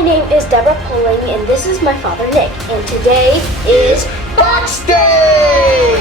My name is Deborah Poling, and this is my father, Nick. And today is Box Day!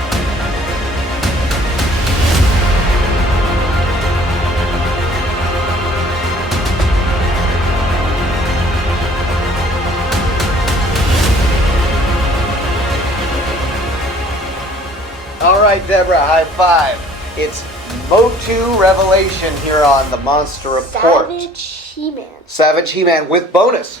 All right, Deborah, high five. It's Motu Revelation here on the Monster Report. Savage He-Man. Savage He-Man with bonus.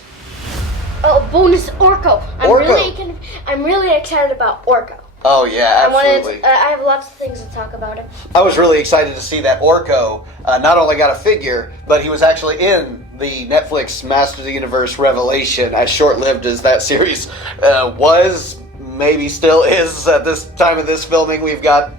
Oh, bonus Orko. Orko. I'm really excited about Orko. Oh yeah, absolutely. I have lots of things to talk about him. I was really excited to see that Orko not only got a figure, but he was actually in the Netflix Masters of the Universe Revelation. As short-lived as that series was, maybe still is at this time of this filming. We've got,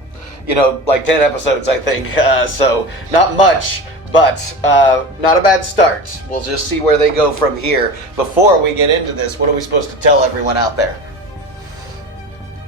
like 10 episodes, I think. So not much, but not a bad start. We'll just see where they go from here. Before we get into this, what are we supposed to tell everyone out there?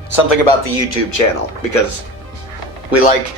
Something about the YouTube channel, because we like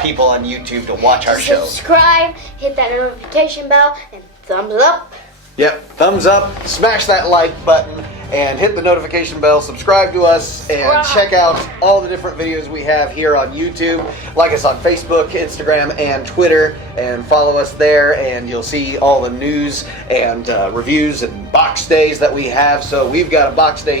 people on YouTube to watch our show. Subscribe, hit that notification bell, and thumbs up. Yep, thumbs up, smash that like button, and hit the notification bell, subscribe to us, and check out all the different videos we have here on YouTube. Like us on Facebook, Instagram, and Twitter, and follow us there, and you'll see all the news and reviews and box days that we have. So we've got a box day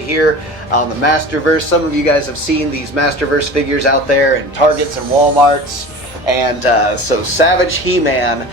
here on the Masterverse. Some of you guys have seen these Masterverse figures out there in Targets and Walmarts. And so Savage He-Man,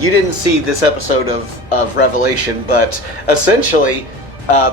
you didn't see this episode of Revelation, but essentially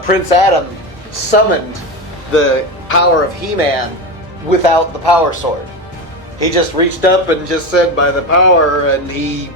Prince Adam summoned the power of He-Man without the power sword. He just reached up and just said, by the power, and he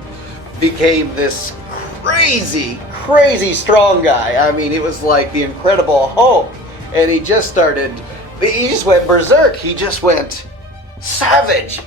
became this crazy, crazy strong guy. I mean, it was like the Incredible Hulk, and he just went berserk. He just went savage.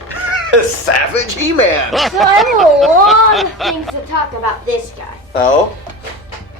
Savage He-Man. So I have a lot of things to talk about this guy. Oh?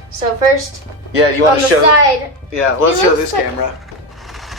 So first, Yeah, you want on to the show? side, Yeah, let's he show looks this like- camera.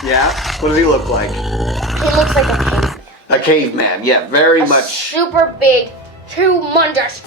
Yeah? What does he look like? he looks like a caveman. A caveman, yeah, very much. Super big, humongous.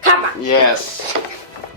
Come on. Yes.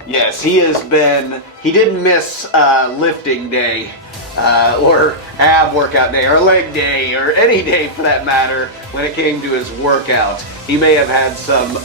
Yes, he didn't miss lifting day, or ab workout day, or leg day, or any day for that matter when it came to his workout. He may have had some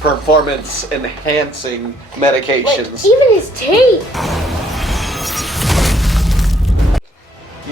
performance enhancing medications. Like, even his teeth.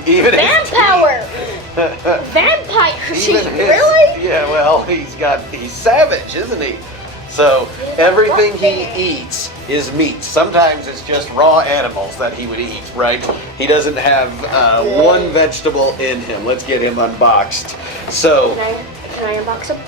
Even Vampire. Vampire. Even his, Really? Yeah, well, he's savage, isn't he? So everything he eats is meat. Sometimes it's just raw animals that he would eat, right? He doesn't have one vegetable in him. Let's get him unboxed. So, Can I unbox him?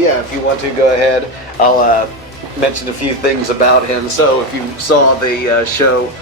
yeah, if you want to, go ahead. I'll mention a few things about him. So if you saw the show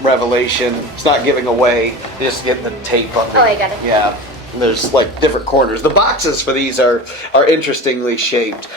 Revelation, it's not giving away, just get the tape on it. Oh, I got it. Yeah. And there's like different corners. The boxes for these are interestingly shaped.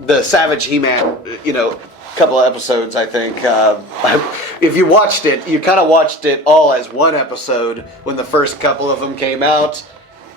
The Savage He-Man, a couple of episodes, I think. If you watched it, you kind of watched it all as one episode when the first couple of them came out.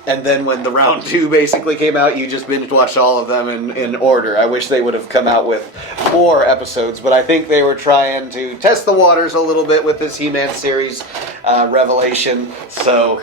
And then when the round 2 basically came out, you just binge watched all of them in order. I wish they would have come out with more episodes, but I think they were trying to test the waters a little bit with this He-Man series, Revelation. So,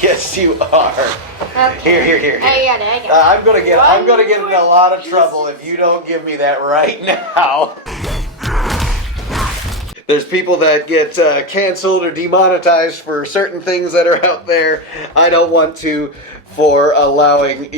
yes, you are. Okay. Here. I got it. I'm gonna get in a lot of trouble if you don't give me that right now. There's people that get canceled or demonetized for certain things that are out there. I don't want to for allowing,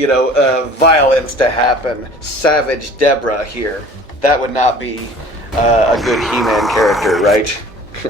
violence to happen. Savage Deborah here. That would not be a good He-Man character, right?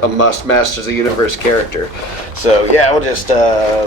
A Masters of the Universe character. So, yeah, we'll just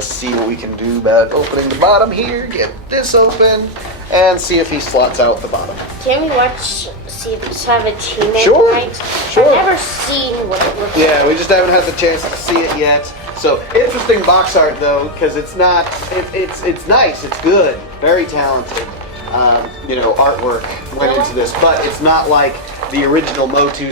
see what we can do about opening the bottom here. Get this open and see if he slots out the bottom. Can we see the Savage He-Man Sure, tonight? sure. I've never seen what it looks like. Yeah, we just haven't had the chance to see it yet. So, interesting box art though, because it's nice, it's good, very talented. Artwork went into this, but it's not like the original Motu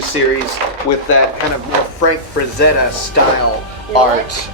series with that kind of more Frank Frazetta style art.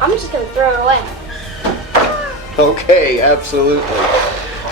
I'm just gonna throw it away. Okay, absolutely.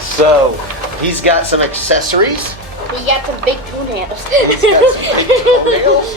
So, He's got some accessories. He got some big toenails. He's got some big toenails.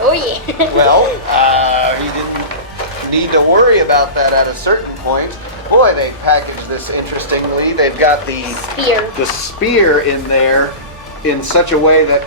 Oh yeah. Well, he didn't need to worry about that at a certain point. Boy, they packaged this interestingly. They've got the spear in there in such a way that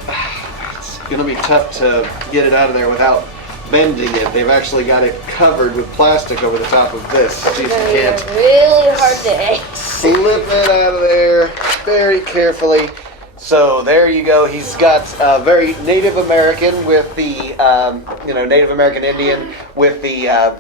it's going to be tough to get it out of there without bending it. They've actually got it covered with plastic over the top of this. See if you can't really hard to slip it out of there very carefully. So there you go. He's got very Native American with the Native American Indian with the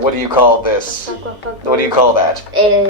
what do you call this? What do you call that?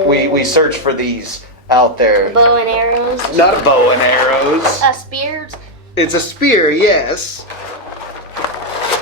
We search for these out there. Bow and arrows. Not a bow and arrows. Spears. It's a spear, yes.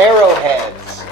Arrowheads.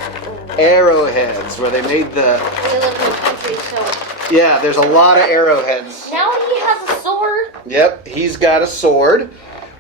Arrowheads, where they made the. We live in the country, so. Yeah, there's a lot of arrowheads. Now he has a sword. Yep, he's got a sword,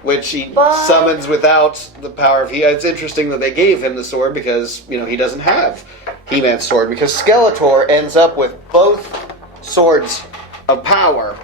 which he summons without the power of He-Man. It's interesting that they gave him the sword because, he doesn't have He-Man's sword, because Skeletor ends up with both swords of power.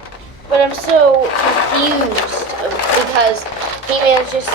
But I'm so confused because He-Man's just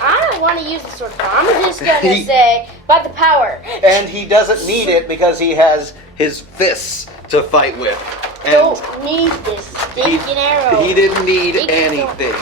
I don't want to use the sword. I'm just going to say, about the power. And he doesn't need it because he has his fists to fight with. And don't need this stinking arrow. He didn't need anything.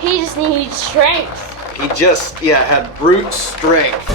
He just needs strength. He just, had brute strength.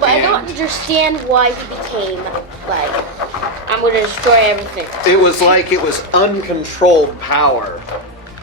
But I don't understand why he became, I'm going to destroy everything. It was uncontrolled power.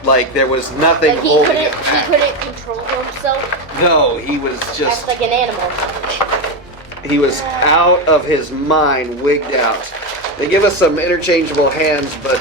Like, there was nothing holding it back. He couldn't control himself? No, he was just... That's like an animal. He was out of his mind, wigged out. They give us some interchangeable hands, but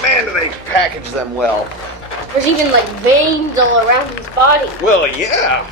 man, do they package them well. There's even, veins all around his body. Well, yeah.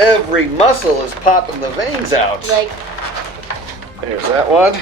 Every muscle is popping the veins out. There's that one.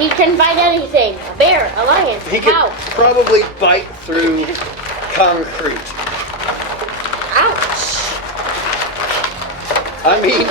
He can bite anything. A bear, a lion, he a cow. He could probably bite through concrete. Ouch. I mean,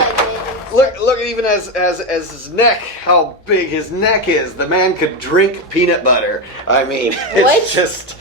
look even as his neck, how big his neck is. The man could drink peanut butter. I mean, it's just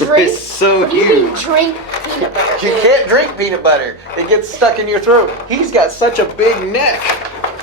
it's so huge. You can drink peanut butter. You can't drink peanut butter. It gets stuck in your throat. He's got such a big neck.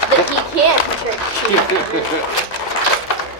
That he can't drink peanut butter.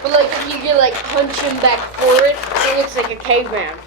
But if you could punch him back forward, he looks like a caveman.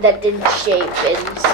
That didn't shave, and it's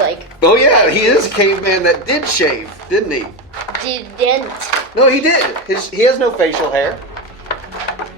oh yeah, he is a caveman that did shave, didn't he? Didn't. No, he did. He has no facial hair.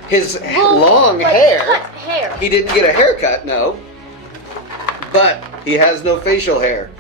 His long hair. Cut hair. He didn't get a haircut, no. But he has no facial hair.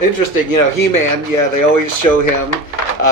Interesting, He-Man, they always show him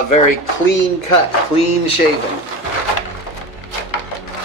very clean cut, clean shaven.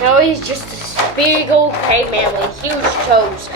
No, he's just a big old caveman with huge toes.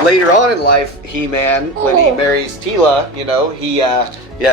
Later on in life, He-Man, when he marries Teela, he,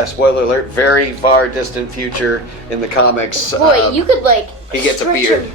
spoiler alert, very far distant future in the comics. Boy, you could he gets a beard.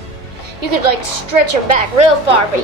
You could stretch him back real far, but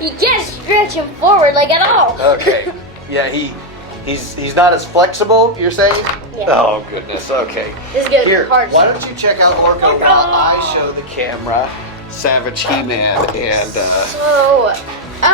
you can't stretch him forward at all. Okay. Yeah, he's not as flexible, you're saying? Yeah. Oh, goodness. Okay. This is going to be hard. Why don't you check out Orko while I show the camera Savage He-Man and...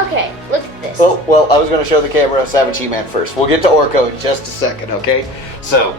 okay, look at this. Oh, well, I was going to show the camera Savage He-Man first. We'll get to Orko in just a second, okay? So,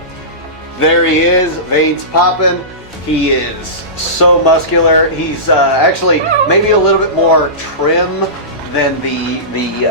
there he is, veins popping. He is so muscular. He's actually maybe a little bit more trim than the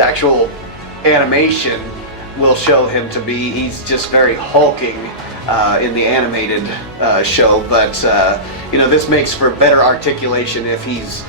actual animation will show him to be. He's just very hulking in the animated show, but this makes for better articulation. If he's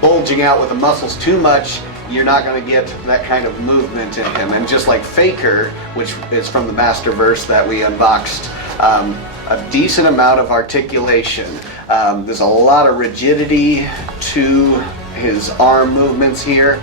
bulging out with the muscles too much, you're not going to get that kind of movement in him. And just like Faker, which is from the Masterverse that we unboxed, a decent amount of articulation. There's a lot of rigidity to his arm movements here.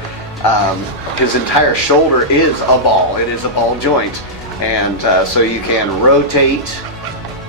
His entire shoulder is a ball. It is a ball joint. And so you can rotate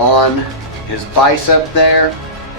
on his bicep there,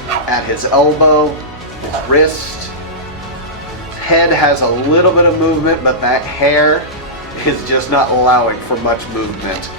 at his elbow, his wrist. His head has a little bit of movement, but that hair is just not allowing for much movement.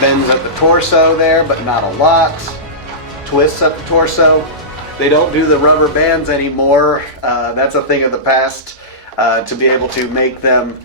Bends at the torso there, but not a lot. twists at the torso. They don't do the rubber bands anymore. That's a thing of the past. To be able to make them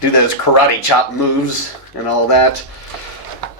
do those karate chop moves and all that.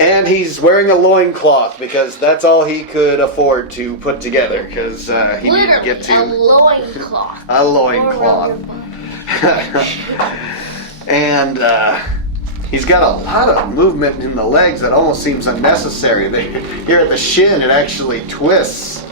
And he's wearing a loincloth because that's all he could afford to put together because he needed to get to a loincloth. A loincloth. And he's got a lot of movement in the legs that almost seems unnecessary. Here at the shin, it actually twists.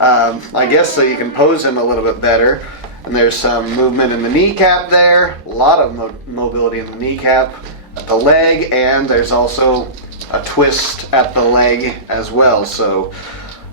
I guess so you can pose him a little bit better. And there's some movement in the kneecap there. A lot of mobility in the kneecap, at the leg, and there's also a twist at the leg as well. So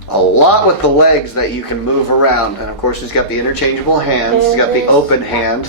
a lot with the legs that you can move around. And of course he's got the interchangeable hands. He's got the open hand.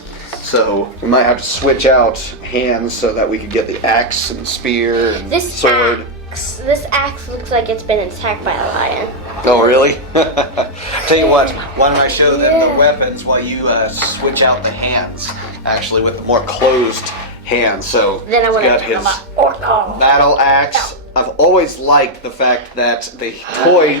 So we might have to switch out hands so that we could get the axe and spear and sword. This axe looks like it's been attacked by a lion. Oh, really? Tell you what, why don't I show them the weapons while you switch out the hands, actually, with the more closed hands. So then I want to got talk his about Orko. battle axe. I've always liked the fact that the toy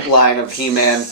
line of He-Man,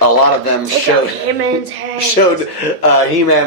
a lot of them showed He-Man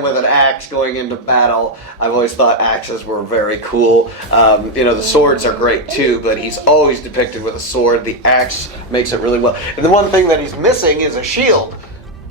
with an axe going into battle. I've always thought axes were very cool. The swords are great too, but he's always depicted with a sword. The axe makes it really well. And the one thing that he's missing is a shield.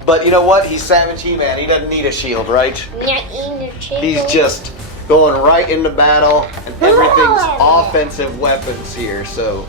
But you know what? He's Savage He-Man. He doesn't need a shield, right? He's just going right into battle, and everything's offensive weapons here. So,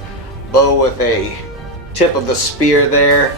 bow with a tip of the spear there.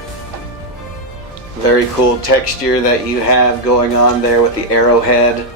Very cool texture that you have going on there with the arrowhead.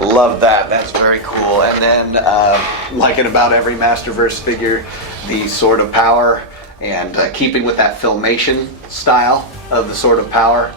Love that. That's very cool. And then, like in about every Masterverse figure, the Sword of Power, and keeping with that filmation style of the Sword of Power.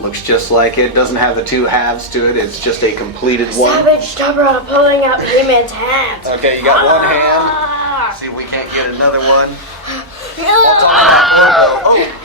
Looks just like it. Doesn't have the two halves to it. It's just a completed one. Savage Deborah pulling out He-Man's hands. Okay, you got one hand. See if we can't get another one.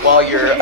While you're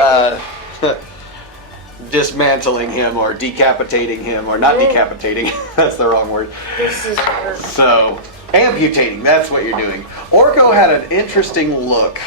dismantling him or decapitating him, or not decapitating. That's the wrong word. This is hard. So, amputating, that's what you're doing. Orko had an interesting look.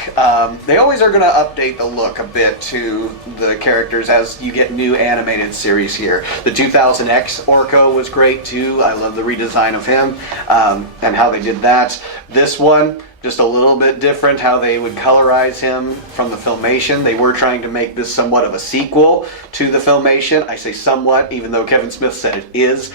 They always are going to update the look a bit to the characters as you get new animated series here. The 2000X Orko was great too. I love the redesign of him and how they did that. This one, just a little bit different how they would colorize him from the Filmation. They were trying to make this somewhat of a sequel to the Filmation. I say somewhat, even though Kevin Smith said it is.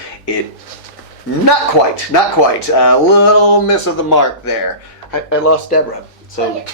Not quite. A little miss of the mark there. I lost Deborah. So,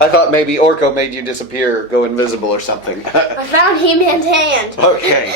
I thought maybe Orko made you disappear, go invisible or something. I found He-Man's hand. Okay.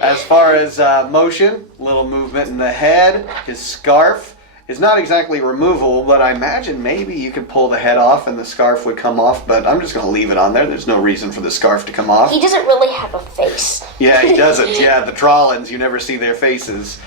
As far as motion, little movement in the head. His scarf is not exactly removable, but I imagine maybe you could pull the head off and the scarf would come off, but I'm just going to leave it on there. There's no reason for the scarf to come off. He doesn't really have a face. Yeah, he doesn't. Yeah, the Trollins, you never see their faces.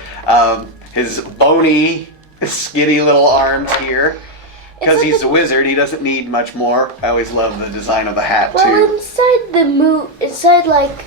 His bony, skinny little arms here. Because he's a wizard, he doesn't need much more. I always love the design of the hat, too. Well, inside like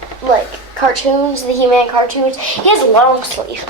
cartoons, the He-Man cartoons, he has a long sleeve.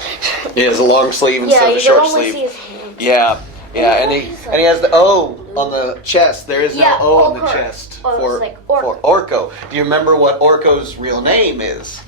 He has a long sleeve instead of a short sleeve. Yeah, and he has the O on the chest. There is no O on the chest for Orko. Do you remember what Orko's real name is?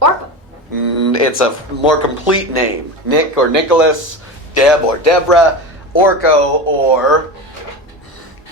Orko. It's a more complete name. Nick or Nicholas, Deb or Deborah, Orko or...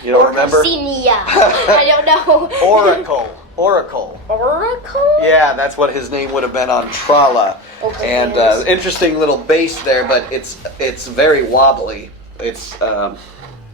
You don't remember? I don't know. Oracle. Oracle? Yeah, that's what his name would have been on Trala. Okay, And interesting little base there, but it's very wobbly. It's what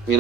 do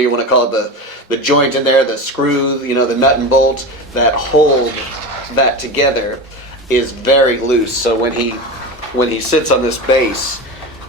you want to call it? The joint in there, the screw, the nut and bolt that hold that together is very loose. So when he sits on this base,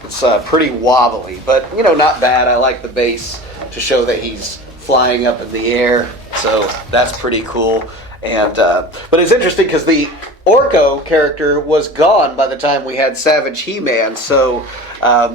it's pretty wobbly, but not bad. I like the base to show that he's flying up in the air, so that's pretty cool. And but it's interesting because the Orko character was gone by the time we had Savage He-Man, so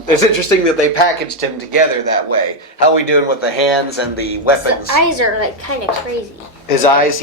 it's interesting that they packaged him together that way. How are we doing with the hands and the weapons? His eyes are like kind of crazy. His eyes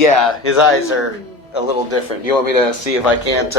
are a little different. You want me to see if I can't...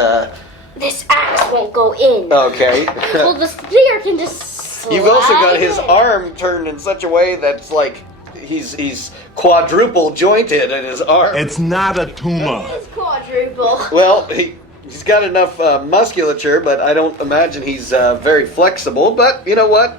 This axe won't go in. Okay. Well, the spear can just You've also got slide his in. arm turned in such a way that's like he's quadruple jointed in his arm. It's not a tumor. It's quadruple. Well, he's got enough musculature, but I don't imagine he's very flexible. But you know what?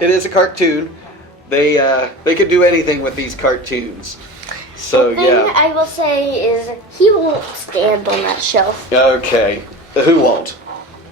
It is a cartoon. They could do anything with these cartoons. So The thing I will say is he won't stand on that shelf. Okay. Who won't?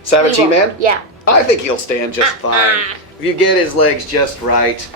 Savage He won't. He-Man? Yeah. I think he'll stand just fine. If you get his legs just right.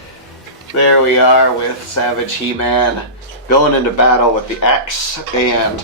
There we are with Savage He-Man going into battle with the axe, and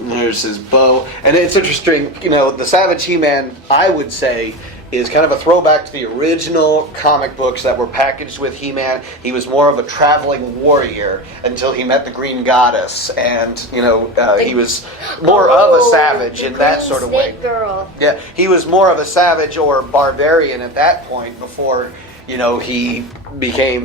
there's his bow. And it's interesting, you know, the Savage He-Man, I would say, is kind of a throwback to the original comic books that were packaged with He-Man. He was more of a traveling warrior until he met the Green Goddess, and you know he was more of a savage in that sort of way. Girl. Yeah, he was more of a savage or barbarian at that point before, you know, he became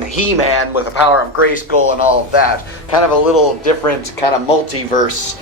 He-Man with the Power of Grayskull and all of that. Kind of a little different kind of multiverse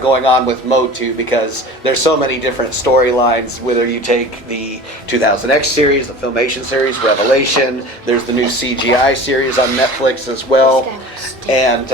going on with Motu, because there's so many different storylines, whether you take the 2000X series, the Filmation series, Revelation, there's the new CGI series on Netflix as well, and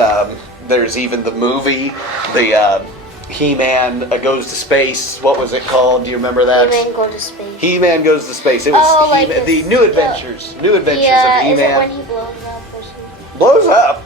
there's even the movie, the He-Man Goes to Space. What was it called? Do you remember that? He-Man Go to Space. He-Man Goes to Space. It was like the New Adventures. New Adventures of Is it when He-Man. he blows up or something? Blows up?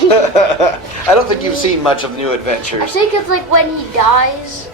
I don't think you've seen much of the New I Adventures. think it's like when he dies.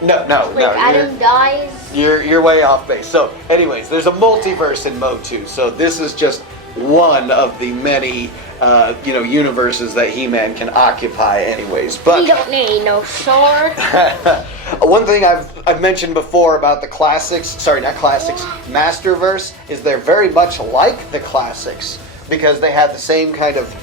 No. Like Adam dies. You're way off base. So, anyways, there's a multiverse in Motu. So this is just one of the many, universes that He-Man can occupy. Anyways, but He don't need no sword. one thing I've mentioned before about the classics, sorry, not classics, Masterverse, is they're very much like the classics because they have the same kind of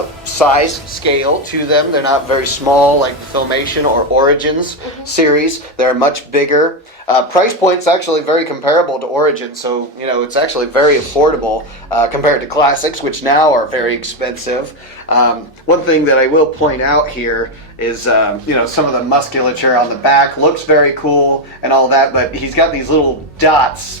size scale to them. They're not very small like the Filmation or Origins series. They're much bigger. Price point's actually very comparable to Origins, so you know it's actually very affordable compared to classics, which now are very expensive. One thing that I will point out here is some of the musculature on the back looks very cool and all that, but he's got these little dots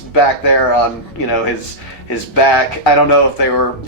back there on his back. I don't know if they were.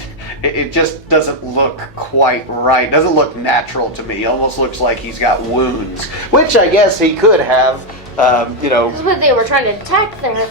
It just doesn't look quite right. It doesn't look natural to me. It almost looks like he's got wounds, which I guess he could have. That's what they were trying to attack there.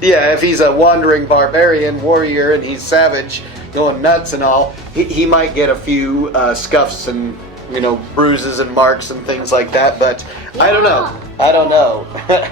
Yeah, if he's a wandering barbarian warrior and he's savage, going nuts and all, he might get a few scuffs and bruises and marks and things like that. But yeah. I don't know.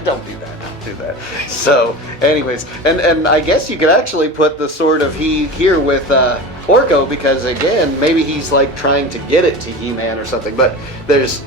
Don't do that. Do that. So, anyways, and I guess you could actually put the sword of He here with Orko, because again, maybe he's like trying to get it to He-Man or something. But there's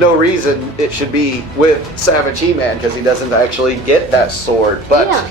no reason it should be with Savage He-Man because he doesn't actually get that sword. But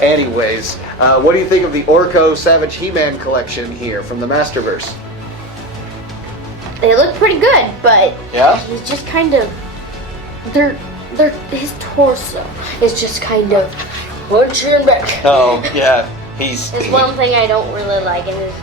anyways, what do you think of the Orko Savage He-Man collection here from the Masterverse? They look pretty good, but he's just kind of his torso is just kind of punching back. Oh yeah, he's. It's one thing I don't really like in his.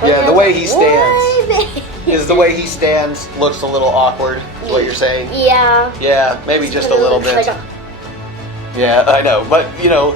Yeah, the way he stands. The way he stands looks a little awkward. Is what you're saying? Yeah. Yeah, maybe just a little bit. Yeah, I know, but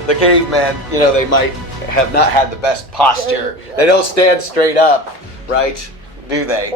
the caveman, they might have not had the best posture. They don't stand straight up, right? Do they?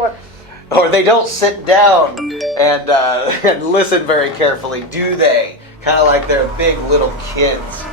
Or they don't sit down and listen very carefully, do they? Kind of like they're big little kids.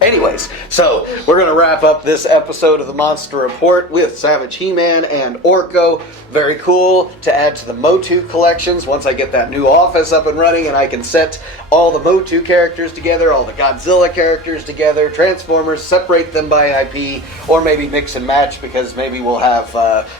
Anyways, so we're going to wrap up this episode of the Monster Report with Savage He-Man and Orko. Very cool to add to the Motu collections once I get that new office up and running and I can set all the Motu characters together, all the Godzilla characters together, Transformers, separate them by IP, or maybe mix and match because maybe we'll have,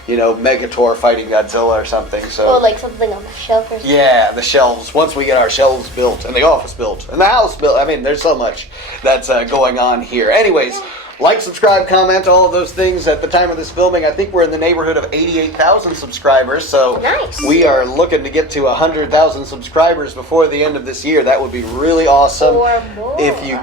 Megator fighting Godzilla or something. So. Or like something on the shelf or something. Yeah, the shelves. Once we get our shelves built and the office built and the house built, I mean, there's so much that's going on here. Anyways, like, subscribe, comment, all of those things. At the time of this filming, I think we're in the neighborhood of 88,000 subscribers. So nice. We are looking to get to 100,000 subscribers before the end of this year. That would be really awesome. Or more. If you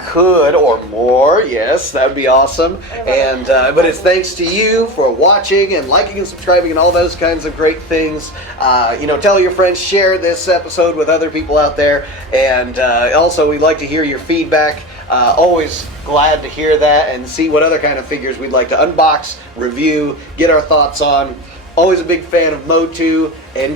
could, or more, yes, that would be awesome. And but it's thanks to you for watching and liking and subscribing and all those kinds of great things. Tell your friends, share this episode with other people out there. And also, we'd like to hear your feedback. Always glad to hear that and see what other kind of figures we'd like to unbox, review, get our thoughts on. Always a big fan of Motu and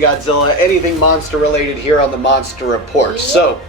Godzilla, anything monster related here on the Monster Report. So,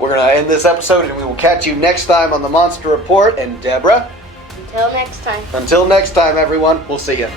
we're going to end this episode and we will catch you next time on the Monster Report. And Deborah? Until next time. Until next time, everyone. We'll see you.